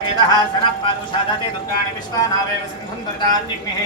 वेदः सनः पारुषादते दुर्गाणि विश्वानावेव सिन्धुं दुर्गाग्निः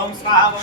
ॐ स्वाहा ॐ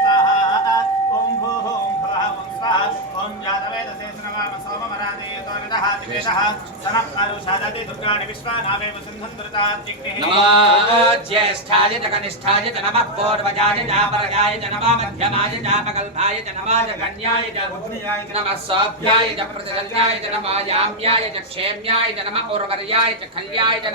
स्वाहा ॐ भूः ॐ भुवः ॐ स्वाहा ॐ जातवेदसे नमाम सोममरादेतो निदः वेदः सनः पारुषादते दुर्गाणि विश्वानावेव सिन्धुं दुर्गाग्निः नमः ज्येष्ठाय च कनिष्ठाय च नमः पूर्वजाय च परजाय च नमः मध्यमाय च अपकल्पाय च नमः जघन्याय च बुद्ध्याय च नमः सौभ्याय च प्रतिजन्याय च नमः याम्याय च क्षेम्याय च नमः उर्वर्याय च खल्याय च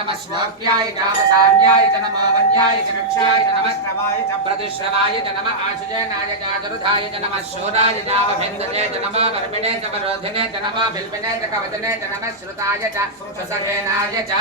नमः श्लोक्याय च अवसान्याय च नमः वन्याय च कक्षाय च नमः श्रवाय च प्रतिश्रवाय च नमः आशुजनाय च चरुधाय च नमः शोराय च अवभिन्दये च नमः वर्मिणे च वरोधिने च नमः बिल्बिने च कवचने च नमः श्रुताय च सुसखेनाय च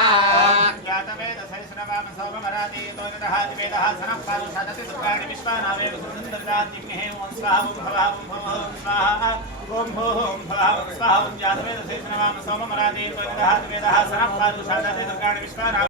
जातवेदसे नमाम सोममरादेतो निदः वेदः सनः पारुषादते दुर्गाणि विश्वानावेव सिन्धुं दुर्गाग्निः ॐ स्वाहा ॐ भुवः ॐ भुवः ॐ स्वाहा ॐ भूः ॐ भुवः ॐ स्वाहा ॐ जातवेदसे नमाम सोममरादेतो निदः वेदः सनः पारुषादते दुर्गाणि विश्वानावेव